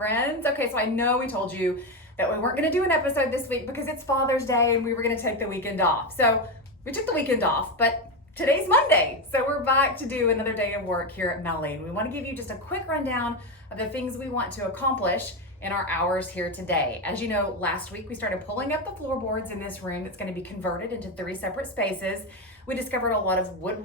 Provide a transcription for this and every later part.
friends. Okay, so I know we told you that we weren't gonna do an episode this week because it's Father's Day and we were gonna take the weekend off. So we took the weekend off, but today's Monday. So we're back to do another day of work here at Laine. We wanna give you just a quick rundown of the things we want to accomplish in our hours here today. As you know, last week we started pulling up the floorboards in this room that's gonna be converted into 3 separate spaces. We discovered a lot of wood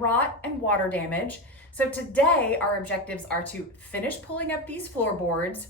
rot and water damage. So today our objectives are to finish pulling up these floorboards,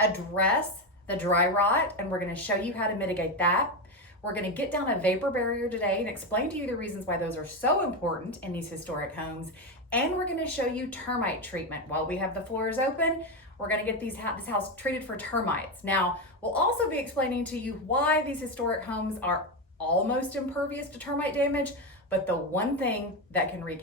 address the dry rot, and we're gonna show you how to mitigate that. We're gonna get down a vapor barrier today and explain to you the reasons why those are so important in these historic homes. And we're gonna show you termite treatment. While we have the floors open, we're gonna get this house treated for termites. Now, we'll also be explaining to you why these historic homes are almost impervious to termite damage, but the one thing that can wreak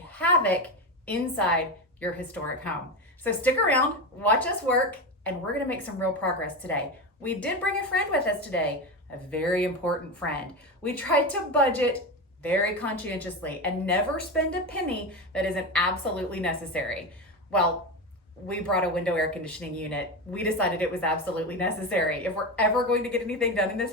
havoc inside your historic home. So stick around, watch us work, and we're gonna make some real progress today. We did bring a friend with us today, a very important friend. We tried to budget very conscientiously and never spend a penny that isn't absolutely necessary. Well, we brought a window air conditioning unit. We decided it was absolutely necessary. If we're ever going to get anything done in this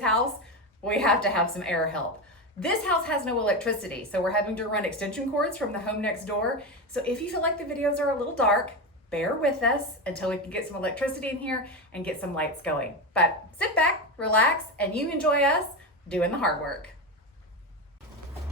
house, we have to have some air help. This house has no electricity, so we're having to run extension cords from the home next door. So if you feel like the videos are a little dark, bear with us until we can get some electricity in here and get some lights going. But sit back, relax, and you enjoy us doing the hard work.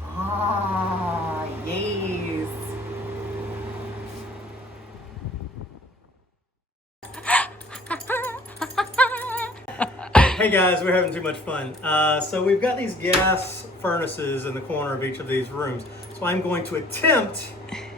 Ah, yes. Hey guys, we're having too much fun. So we've got these gas furnaces in the corner of each of these rooms. So I'm going to attempt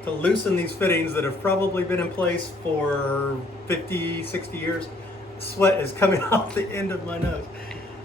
to loosen these fittings that have probably been in place for 50, 60 years. Sweat is coming off the end of my nose.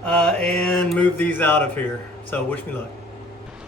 And move these out of here. So wish me luck.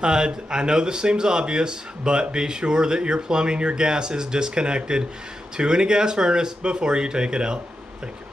I know this seems obvious, but be sure that your plumbing, your gas is disconnected to any gas furnace before you take it out. Thank you.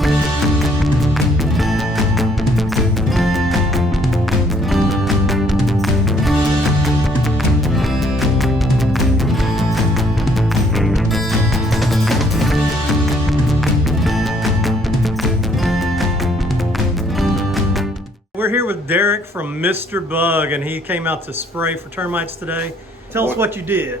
We're here with Derek from Mr. Bug, and he came out to spray for termites today. Tell us what you did.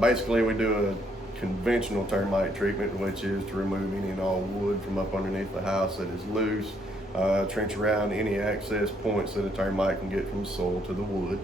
Basically, we do a conventional termite treatment, which is to remove any and all wood from up underneath the house that is loose, trench around any access points that a termite can get from soil to the wood.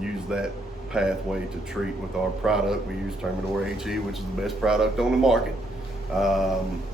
Use that pathway to treat with our product. We use Termitor HE, which is the best product on the market.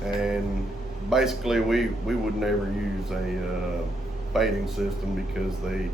And basically, we would never use a fading system because they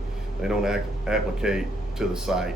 don't applicate to the site.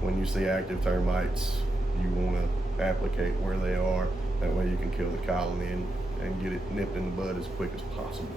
When you see active termites, you want to applicate where they are. That way you can kill the colony and get it nipped in the bud as quick as possible.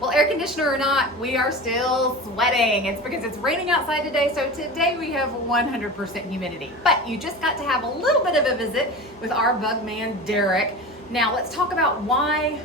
Well, air conditioner or not, we are still sweating. It's because it's raining outside today, so today we have 100% humidity. But you just got to have a little bit of a visit with our bug man, Derek. Now let's talk about why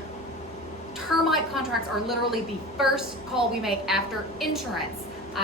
termite contracts are literally the first call we make after insurance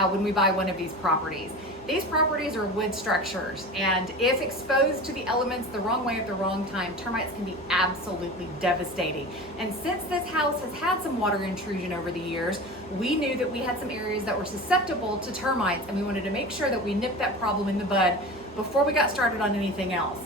when we buy one of these properties. These properties are wood structures, and if exposed to the elements the wrong way at the wrong time, termites can be absolutely devastating. And since this house has had some water intrusion over the years, we knew that we had some areas that were susceptible to termites, and we wanted to make sure that we nipped that problem in the bud before we got started on anything else.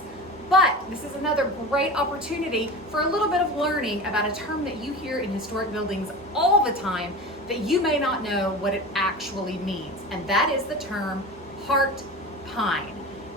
But this is another great opportunity for a little bit of learning about a term that you hear in historic buildings all the time that you may not know what it actually means, and that is the term heart pine.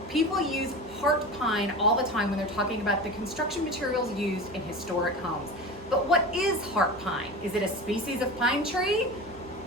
People use heart pine all the time when they're talking about the construction materials used in historic homes. But what is heart pine? Is it a species of pine tree?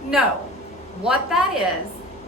No. What that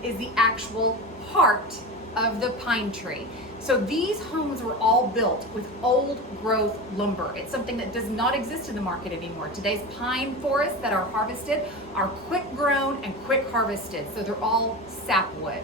is the actual heart of the pine tree. So these homes were all built with old growth lumber. It's something that does not exist in the market anymore. Today's pine forests that are harvested are quick grown and quick harvested, so they're all sapwood.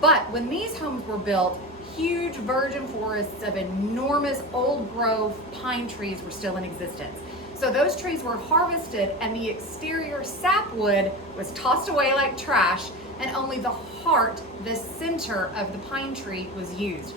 But when these homes were built, huge virgin forests of enormous old growth pine trees were still in existence. So those trees were harvested and the exterior sapwood was tossed away like trash, and only the heart, the center of the pine tree, was used.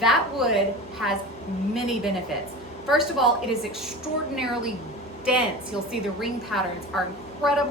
That wood has many benefits. First of all, it is extraordinarily dense. You'll see the ring patterns are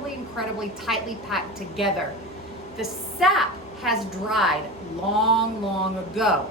incredibly tightly packed together. The sap has dried long ago,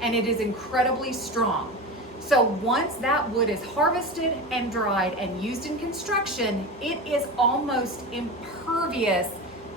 and it is incredibly strong. So once that wood is harvested and dried and used in construction, it is almost impervious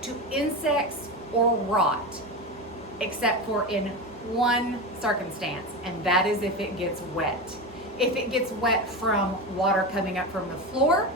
to insects or rot, except for in one circumstance, and that is if it gets wet. If it gets wet from water coming up from the floor,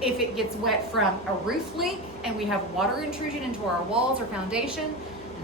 if it gets wet from a roof leak and we have water intrusion into our walls or foundation,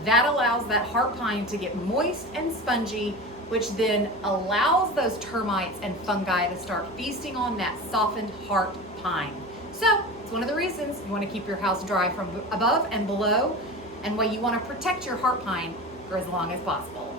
that allows that heart pine to get moist and spongy, which then allows those termites and fungi to start feasting on that softened heart pine. So it's one of the reasons you want to keep your house dry from above and below, and why you want to protect your heart pine for as long as possible.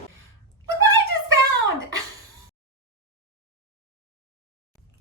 Look what I just found!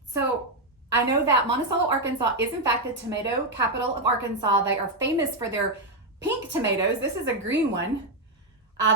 So I know that Monticello, Arkansas is in fact the tomato capital of Arkansas. They are famous for their pink tomatoes. This is a green one.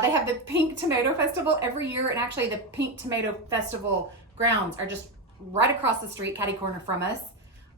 They have the Pink Tomato Festival every year, and actually the Pink Tomato Festival grounds are just right across the street, catty corner from us.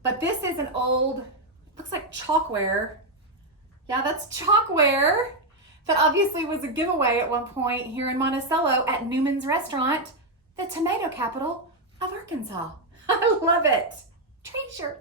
But this is an old, looks like chalkware. Yeah, that's chalkware. That obviously was a giveaway at one point here in Monticello at Newman's Restaurant, the tomato capital of Arkansas. I love it. Treasure.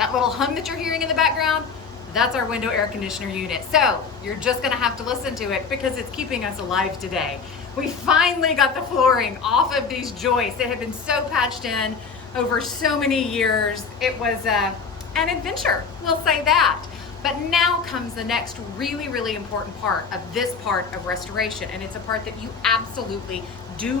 Hum that you're hearing in the background, that's our window air conditioner unit. So you're just gonna have to listen to it because it's keeping us alive today. We finally got the flooring off of these joists. It had been so patched in over so many years. It was an adventure, we'll say that. But now comes the next really important part of this part of restoration, and it's a part that you absolutely do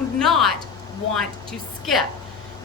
not want to skip.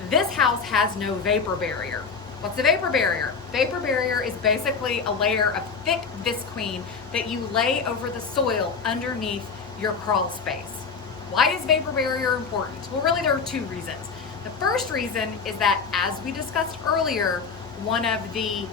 This house has no vapor barrier. What's a vapor barrier? Vapor barrier is basically a layer of thick visqueen that you lay over the soil underneath your crawl space. Why is vapor barrier important? Well, really there are two reasons. The first reason is that, as we discussed earlier, one of the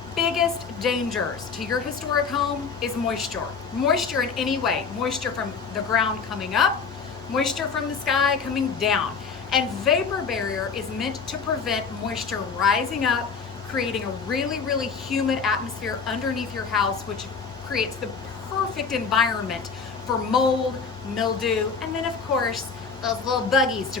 biggest dangers to your historic home is moisture. Moisture in any way. Moisture from the ground coming up, moisture from the sky coming down. And vapor barrier is meant to prevent moisture rising up, creating a really humid atmosphere underneath your house, which creates the perfect environment for mold, mildew, and then of course, those little buggies to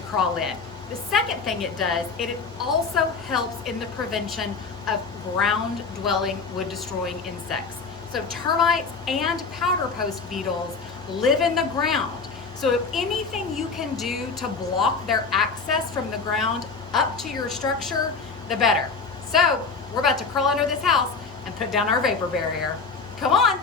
crawl in. The second thing it does, it also helps in the prevention of ground dwelling wood destroying insects. So termites and powder post beetles live in the ground. So if anything you can do to block their access from the ground up to your structure, the better. So we're about to crawl under this house and put down our vapor barrier. Come on.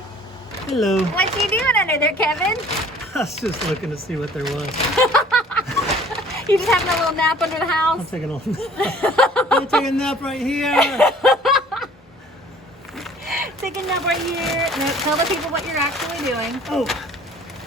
Hello. What you doing under there, Kevin? I was just looking to see what there was. You just having a little nap under the house? I'm taking a take a nap right here. Take a nap right here. Now tell the people what you're actually doing. Oh,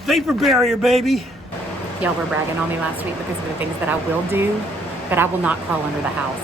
vapor barrier, baby. Y'all were bragging on me last week because of the things that I will do, but I will not crawl under the house.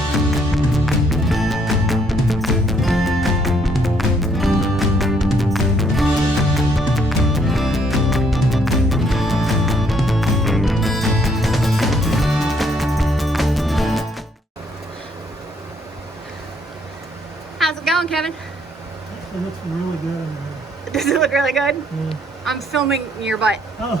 Does it look really good? Yeah. I'm filming your butt. Oh,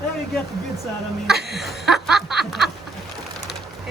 there you got the good side. I mean,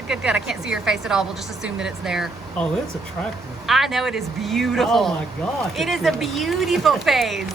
Good. I can't see your face at all. We'll just assume that it's there. oh, it's attractive. I know it is beautiful. Oh my God. It is a beautiful face.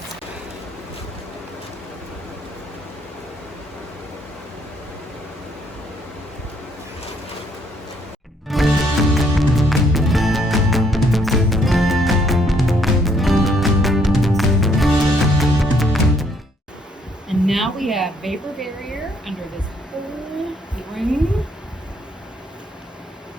And now we have vapor barrier under this whole room,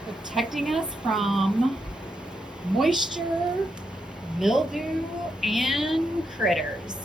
protecting us from moisture, mildew, and critters.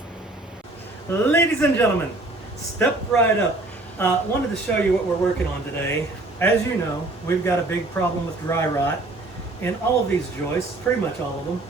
Ladies and gentlemen, step right up. Wanted to show you what we're working on today. As you know, we've got a big problem with dry rot in all of these joists, pretty much all of them.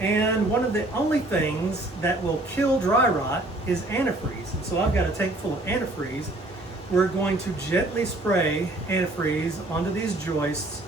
And one of the only things that will kill dry rot is antifreeze. And so I've got a tank full of antifreeze. We're going to gently spray antifreeze onto these joists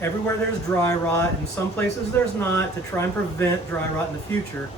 everywhere there's dry rot, and some places there's not, to try and prevent dry rot in the future.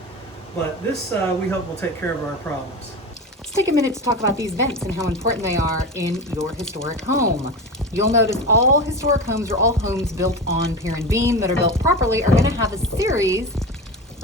But this, we hope, will take care of our problems. Let's take a minute to talk about these vents and how important they are in your historic home. You'll notice all historic homes, or all homes built on pier and beam that are built properly, are going to have a series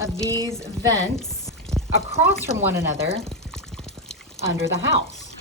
of these vents across from one another under the house.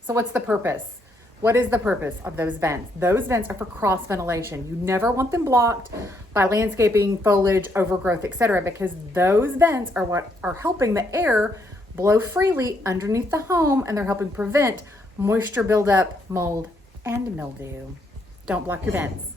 So what's the purpose? What is the purpose of those vents? Those vents are for cross ventilation. You never want them blocked by landscaping, foliage, overgrowth, etc., because those vents are what are helping the air blow freely underneath the home, and they're helping prevent moisture buildup, mold, and mildew. Don't block your vents.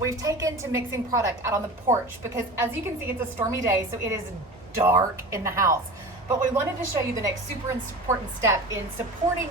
We've taken to mixing product out on the porch because, as you can see, it's a stormy day, so it is dark in the house. But we wanted to show you the next super important step in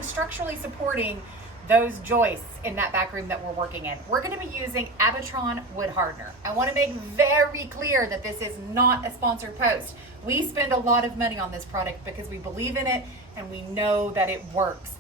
structurally supporting those joists in that back room that we're working in. We're going to be using Abitron wood hardener. I want to make very clear that this is not a sponsored post. We spend a lot of money on this product because we believe in it and we know that it works.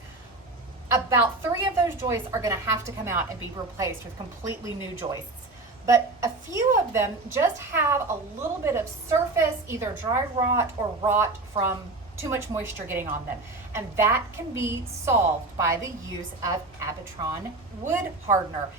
About 3 of those joists are going to have to come out and be replaced with completely new joists. But a few of them just have a little bit of surface, either dry rot or rot from too much moisture getting on them. And that can be solved by the use of Abitron wood hardener.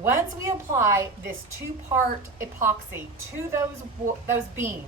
Once we apply this 2-part epoxy to those beams,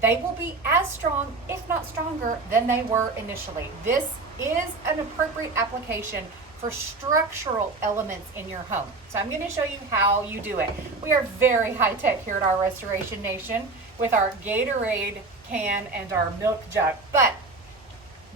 they will be as strong, if not stronger, than they were initially. This is an appropriate application for structural elements in your home. So I'm going to show you how you do it. We are very high tech here at our Restoration Nation with our Gatorade can and our milk jug. But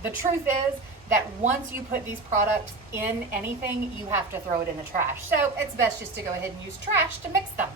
the truth is that once you put these products in anything, you have to throw it in the trash. So it's best just to go ahead and use trash to mix them.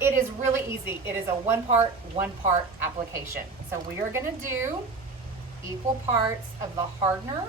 It is really easy. It is a one part application. So we are going to do equal parts of the hardener.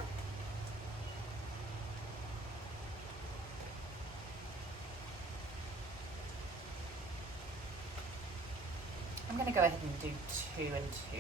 I'm going to go ahead and do 2 and 2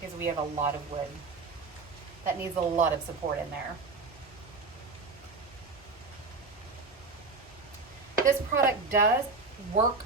because we have a lot of wood that needs a lot of support in there. This product does work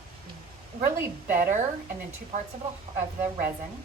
really better and then 2 parts of the resin.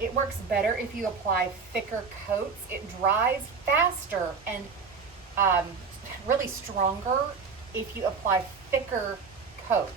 It works better if you apply thicker coats. It dries faster and really stronger if you apply thicker coats.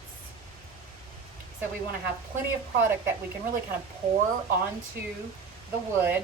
So we want to have plenty of product that we can really kind of pour onto the wood.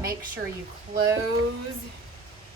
Make sure you close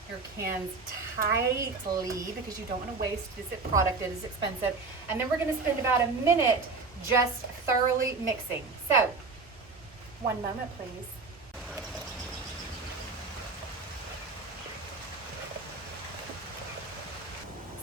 your cans tightly because you don't want to waste this product. It is expensive. And then we're going to spend about a minute just thoroughly mixing. So, one moment, please.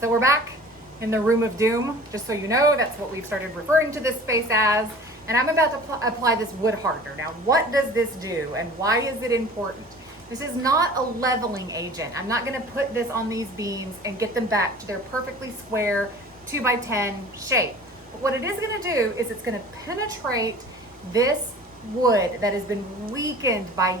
So we're back in the room of doom. Just so you know, that's what we've started referring to this space as. And I'm about to apply this wood hardener. Now, what does this do and why is it important? This is not a leveling agent. I'm not gonna put this on these beams and get them back to their perfectly square 2x10 shape. But what it is gonna do is it's gonna penetrate this wood that has been weakened by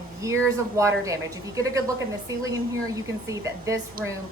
years of water damage. If you get a good look in the ceiling in here, you can see that this room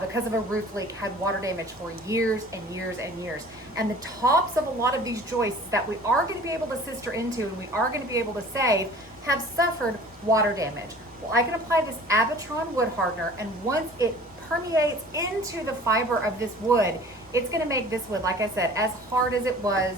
because of a roof leak, had water damage for years and years and years. And the tops of a lot of these joists that we are going to be able to sister into and we are going to be able to save have suffered water damage. Well, I can apply this Abatron wood hardener, and once it permeates into the fiber of this wood, it's going to make this wood, like I said, as hard as it was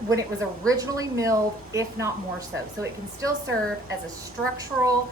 when it was originally milled, if not more so. So it can still serve as a structural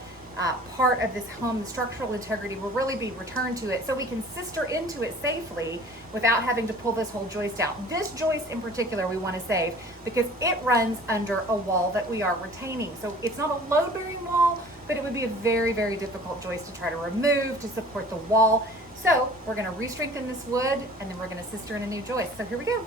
part of this home. The structural integrity will really be returned to it, so we can sister into it safely without having to pull this whole joist out. This joist in particular we want to save because it runs under a wall that we are retaining. So it's not a load-bearing wall, but it would be a very, very difficult joist to try to remove to support the wall. So we're going to re-strengthen this wood, and then we're going to sister in a new joist. So here we go.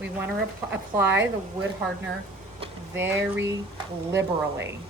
We want to apply the wood hardener very liberally.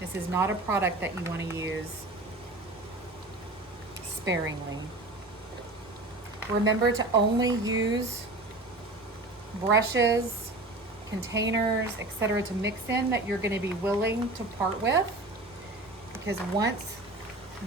This is not a product that you want to use sparingly. Remember to only use brushes, containers, etc. to mix in that you're going to be willing to part with, because once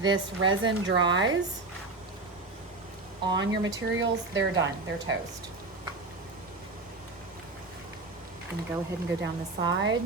this resin dries on your materials, they're done, they're toast. I'm going to go ahead and go down the side.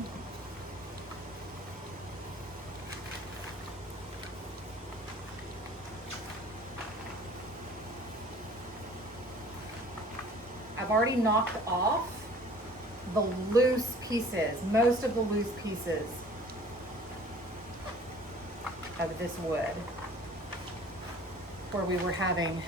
I've already knocked off the loose pieces, most of the loose pieces of this wood where we were having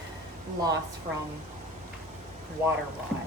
loss from water rot.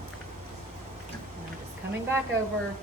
I'm just coming back over,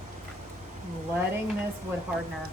letting this wood hardener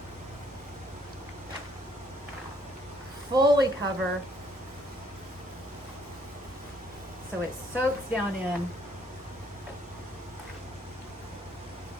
fully cover so it soaks down in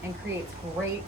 and creates great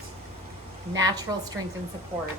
natural strength and support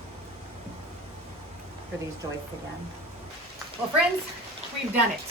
for these joists again. Well, friends, we've done it.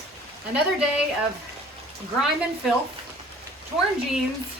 Another day of grime and filth, torn jeans,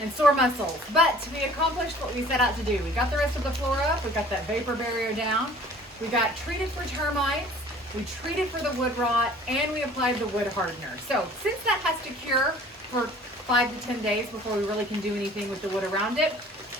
and sore muscles. But we accomplished what we set out to do. We got the rest of the floor up, we got that vapor barrier down, we got treated for termites, we treated for the wood rot, and we applied the wood hardener. So since that has to cure for 5 to 10 days before we really can do anything with the wood around it,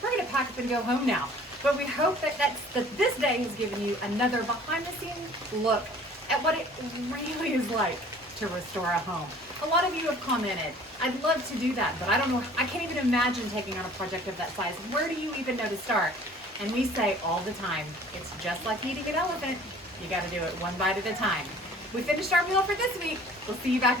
we're gonna pack up and go home now. But we hope that this day has given you another behind the scenes look at what it really is like to restore a home. A lot of you have commented, I'd love to do that, but I don't know, I can't even imagine taking on a project of that size. Where do you even know to start? And we say all the time, it's just like eating an elephant. You gotta do it one bite at a time. We finished our meal for this week. We'll see you back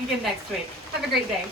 again next week. Have a great day.